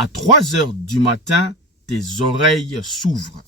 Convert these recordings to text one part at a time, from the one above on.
À 3 heures du matin, tes oreilles s'ouvrent.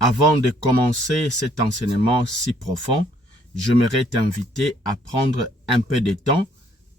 Avant de commencer cet enseignement si profond, j'aimerais t'inviter à prendre un peu de temps.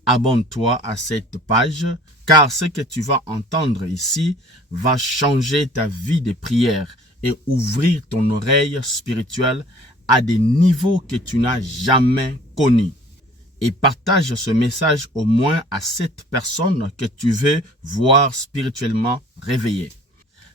Abonne-toi à cette page, car ce que tu vas entendre ici va changer ta vie de prière et ouvrir ton oreille spirituelle à des niveaux que tu n'as jamais connus. Et partage ce message au moins à 7 personnes que tu veux voir spirituellement réveillées.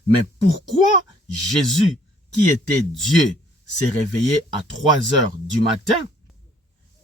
Mais pourquoi Jésus, qui était Dieu, s'est réveillé à 3 heures du matin?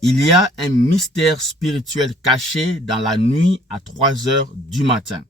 Il y a un mystère spirituel caché dans la nuit à 3 heures du matin.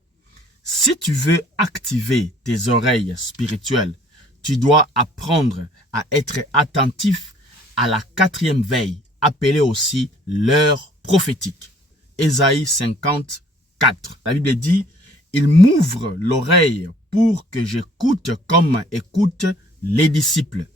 Si tu veux activer tes oreilles spirituelles, tu dois apprendre à être attentif à la 4e veille, appelée aussi l'heure prophétique. Ésaïe 54. La Bible dit, « Il m'ouvre l'oreille pour que j'écoute comme écoutent les disciples. »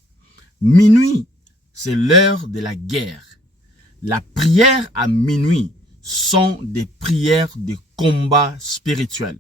Minuit, c'est l'heure de la guerre. La prière à minuit sont des prières de combat spirituel.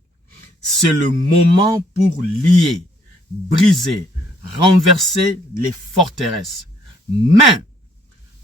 C'est le moment pour lier, briser, renverser les forteresses. Mais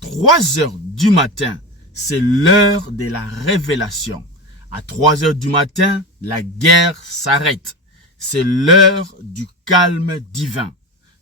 3 heures du matin, c'est l'heure de la révélation. À 3 heures du matin, la guerre s'arrête. C'est l'heure du calme divin,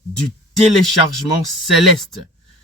du téléchargement céleste.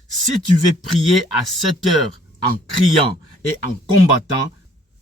Si tu veux prier à 7 heures en criant et en combattant,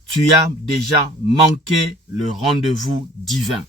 tu as déjà manqué le rendez-vous divin.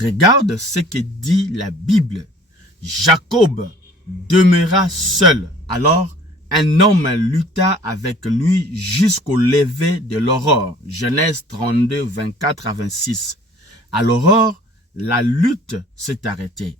Regarde ce que dit la Bible. Jacob demeura seul. Alors, un homme lutta avec lui jusqu'au lever de l'aurore. Genèse 32, 24 à 26. À l'aurore, la lutte s'est arrêtée.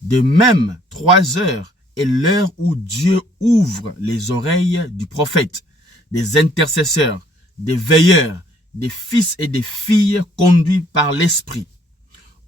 De même, 3 heures est l'heure où Dieu ouvre les oreilles du prophète, des intercesseurs, des veilleurs, des fils et des filles conduits par l'Esprit.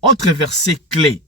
Autre verset clé.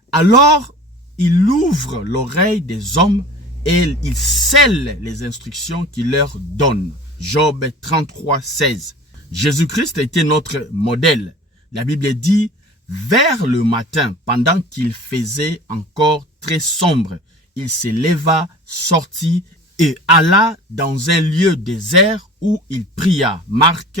Alors, il ouvre l'oreille des hommes et il scelle les instructions qu'il leur donne. Job 33, 16. Jésus-Christ était notre modèle. La Bible dit, vers le matin, pendant qu'il faisait encore très sombre, il se leva, sortit et alla dans un lieu désert où il pria. Marc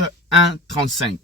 1, 35.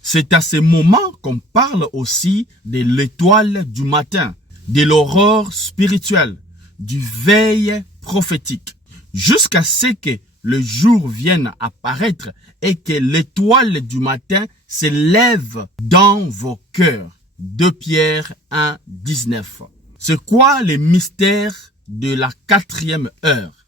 C'est à ce moment qu'on parle aussi de l'étoile du matin, de l'aurore spirituelle, du veille prophétique, jusqu'à ce que le jour vienne apparaître et que l'étoile du matin se lève dans vos cœurs. 2 Pierre 1, 19. C'est quoi le mystère de la 4e heure?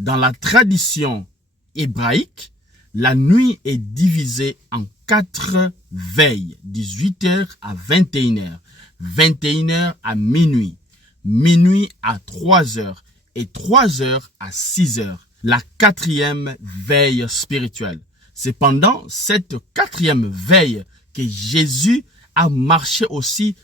Dans la tradition hébraïque, la nuit est divisée en 4 veilles, 18h à 21h, 21h à minuit, minuit à 3h et 3h à 6h, la 4e veille spirituelle. C'est pendant cette 4e veille que Jésus a marché aussi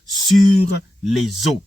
sur les eaux.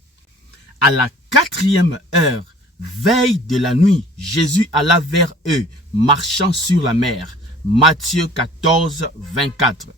À la 4e heure, veille de la nuit, Jésus alla vers eux, marchant sur la mer. Matthieu 14, 24.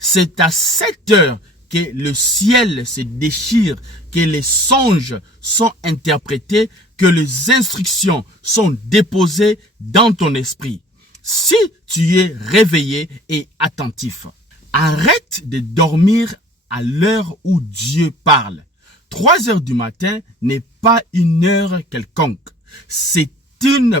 C'est à cette heure que le ciel se déchire, que les songes sont interprétés, que les instructions sont déposées dans ton esprit. Si tu es réveillé et attentif, arrête de dormir à l'heure où Dieu parle. 3 heures du matin n'est pas une heure quelconque. C'est une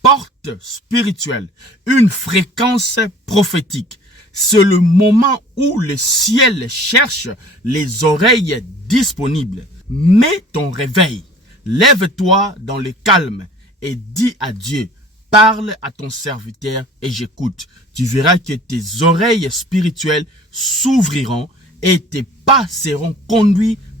porte spirituelle, une fréquence prophétique. C'est le moment où le ciel cherche les oreilles disponibles. Mets ton réveil, lève-toi dans le calme et dis à Dieu, parle à ton serviteur et j'écoute. Tu verras que tes oreilles spirituelles s'ouvriront et tes pas seront conduits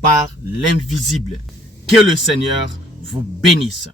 par l'invisible. Que le Seigneur vous bénisse.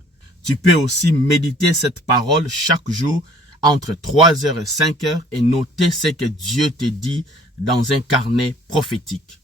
Tu peux aussi méditer cette parole chaque jour entre 3h et 5h et noter ce que Dieu te dit dans un carnet prophétique.